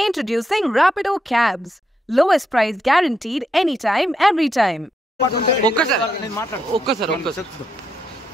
Introducing Rapido Cabs. Lowest price guaranteed anytime, every time.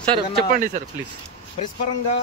Sir చెప్పండి sir please. Press పరంగా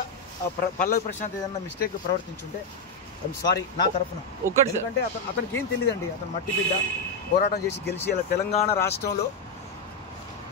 పల్లవి ప్రశాంత్ ఏదన్నా mistake ప్రవర్తించుంటే I'm sorry నా తరఫున. ఎందుకంటే అతనికి ఏం తెలియదండి. అతను మట్టి బిడ్డ పోరాటం చేసి గెలిచి అలా తెలంగాణ రాష్ట్రంలో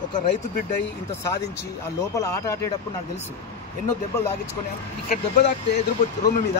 ఒక రైతు బిడ్డ ఇంత సాధించి ఆ లోపల ఆట ఆడేటప్పుడు నాకు తెలుసు ఎన్నో దెబ్బలు తాగించుకొని ఇక్కడ దెబ్బ తాకితే ఎదురు రూమ్ మీద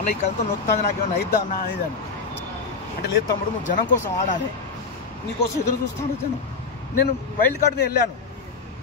అన్న ఇక్కడంతా నొత్తాది నాకు ఏమైనా అయిద్దా అన్న అనేదాన్ని. అంటే లేదు తమ్ముడు నువ్వు జనం కోసం ఆడాలి, నీకోసం ఎదురు చూస్తాను జనం. నేను వైల్డ్ కార్డ్ మీద వెళ్ళాను.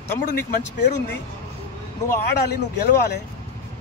తమ్ముడు నీకు మంచి పేరుంది, నువ్వు ఆడాలి, నువ్వు గెలవాలి,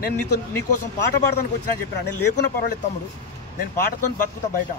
నేను నీకోసం పాట పాడటానికి వచ్చినా చెప్పినా. నేను లేకున్నా పర్వాలేదు తమ్ముడు, నేను పాటతో బతుకుతా బయట,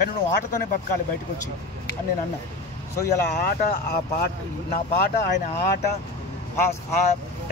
కానీ నువ్వు ఆటతోనే బతకాలి బయటకు వచ్చి అని నేను అన్నా. సో ఇలా ఆట, ఆ పాట, నా పాట, ఆయన ఆట, ఆ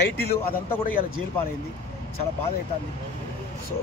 టైటిల్ అదంతా కూడా ఇలా జైలు పాలైంది. చాలా బాధ అవుతుంది. సో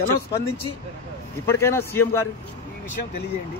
జనం స్పందించి ఇప్పటికైనా సీఎం గారు ఈ విషయం తెలియజేయండి.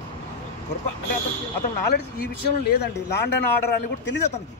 అంటే అతను నాలెడ్జ్ ఈ విషయంలో లేదండి. ల్యాండ్ అండ్ ఆర్డర్ అని కూడా తెలియదు అతనికి.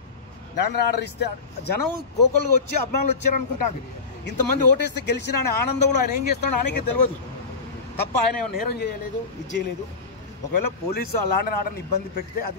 ల్యాండ్ అండ్ ఆర్డర్ ఇస్తే జనం కోకలుగా వచ్చి అభిమానులు వచ్చారనుకుంటాడు. ఇంతమంది ఓటేస్తే గెలిచిన అనే ఆనందంలో ఆయన ఏం చేస్తున్నాడో ఆయనకే తెలియదు తప్ప ఆయన ఏమైనా నేరం చేయలేదు, ఇది చేయలేదు. ఒకవేళ పోలీసు ఆ ల్యాండ్ అండ్ ఆర్డర్ని ఇబ్బంది పెడితే అది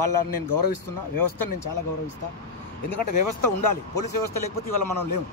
వాళ్ళని నేను గౌరవిస్తున్నా. వ్యవస్థను నేను చాలా గౌరవిస్తా. ఎందుకంటే వ్యవస్థ ఉండాలి. పోలీస్ వ్యవస్థ లేకపోతే ఇవాళ మనం లేము.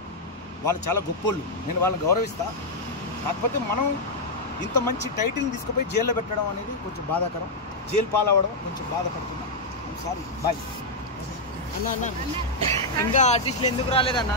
వాళ్ళు చాలా గొప్పోళ్ళు, నేను వాళ్ళని గౌరవిస్తా. కాకపోతే మనం ఇంత మంచి టైటిల్ని తీసుకుపోయి జైల్లో పెట్టడం అనేది కొంచెం బాధాకరం. జైలు పాలవడం కొంచెం బాధపడుతున్నా. Sorry, boy. అన్న ఇంకా ఆర్టిస్టులు ఎందుకు రాలేదన్న?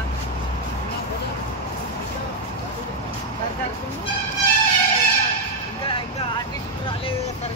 ఇంకా ఆర్టిస్టులు రాలేదు సార్.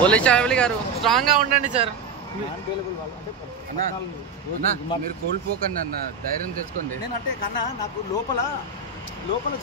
పోలీస్ చావలి గారు స్ట్రాంగ్ గా ఉండండి సార్. మీరు కోల్పోకండి అన్న, ధైర్యం తెచ్చుకోండి. నేనంటే కన్నా నాకు లోపల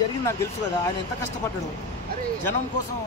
జరిగింది నాకు తెలుసు కదా. ఆయన ఎంత కష్టపడ్డాడు జనం కోసం,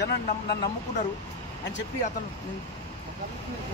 జనం నన్ను నమ్ముకున్నారు అని చెప్పి అతను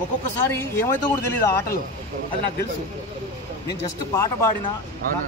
ఒక్కొక్కసారి ఏమైతే కూడా తెలియదు ఆ ఆటలో. అది నాకు తెలుసు. నేను జస్ట్ పాట పాడినా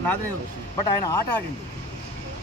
నాది నేను, బట్ ఆయన ఆట ఆడిండు.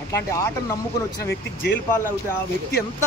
అట్లాంటి ఆటను నమ్ముకుని వచ్చిన వ్యక్తికి జైలు పాలు అవుతే ఆ వ్యక్తి ఎంత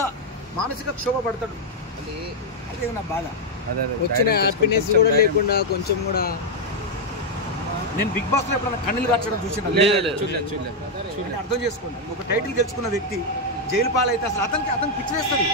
మానసిక క్షోభ పడతాడు. అదే నా బాధ. వచ్చిన హ్యాపీనెస్ కూడా లేకుండా కొంచెం కూడా. నేను బిగ్ బాస్ లో ఎప్పుడైనా కన్నీళ్ళు కార్చడం చూసిన అర్థం చేసుకోండి. ఒక టైటిల్ గెలుచుకున్న వ్యక్తి జైలు పాలైతే అసలు అతనికి పిచ్చివేస్తుంది.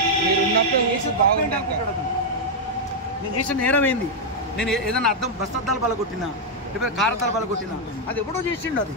నేను చేసిన నేరం ఏంది? నేను ఏదైనా బస్ అద్దాలు బలగొట్టినా, లేకపోతే కారతాలు బలగొట్టినా, అది ఎప్పుడో చేసిండు. అది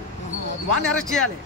వాడిని అరెస్ట్ చేయాలి.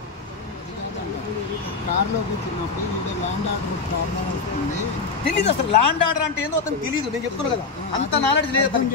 తెలీదు అసలు ల్యాండ్ ఆర్డర్ అంటే ఏందో అతనికి తెలీదు. నేను చెప్తున్నా కదా, అంత నాలెడ్జ్ లేదు అతనికి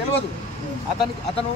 తెలియదు. అతను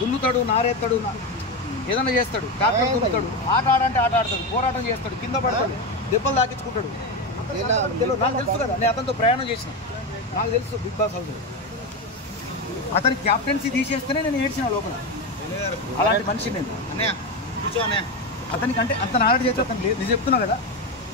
దున్నుతాడు, నారేస్తాడు, ఏదైనా చేస్తాడు, ట్రాక్టర్ దున్నుతాడు, ఆట ఆడంటే ఆట ఆడతాడు, పోరాటం చేస్తాడు, కింద పడతాడు, దెబ్బలు తాకించుకుంటాడు. నాకు తెలుసు కదా, నేను అతనితో ప్రయాణం చేసిన, నాకు తెలుసు బిగ్ బాస్ హౌస్. అతని క్యాప్టెన్సీ తీసేస్తేనే నేను ఏడ్చిన లోపల. అలాంటి మనిషి నేను. అతనికి అంటే అంత నాలెడ్జ్ అయితే అతను లేదు. నేను చెప్తున్నా కదా,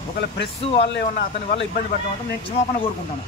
ఒకవేళ ప్రెస్ వాళ్ళు ఏమన్నా అతని వల్ల ఇబ్బంది పడతామంటే నేను క్షమాపణ కోరుకుంటాను.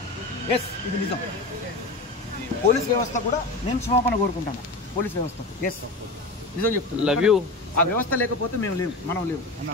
ఎస్, ఇది నిజం. పోలీస్ వ్యవస్థ కూడా నేను క్షమాపణ కోరుకుంటాను. పోలీస్ వ్యవస్థ ఎస్ నిజం చెప్తున్నాను. Love you. ఆ వ్యవస్థ లేకపోతే మనం లేవు అన్న.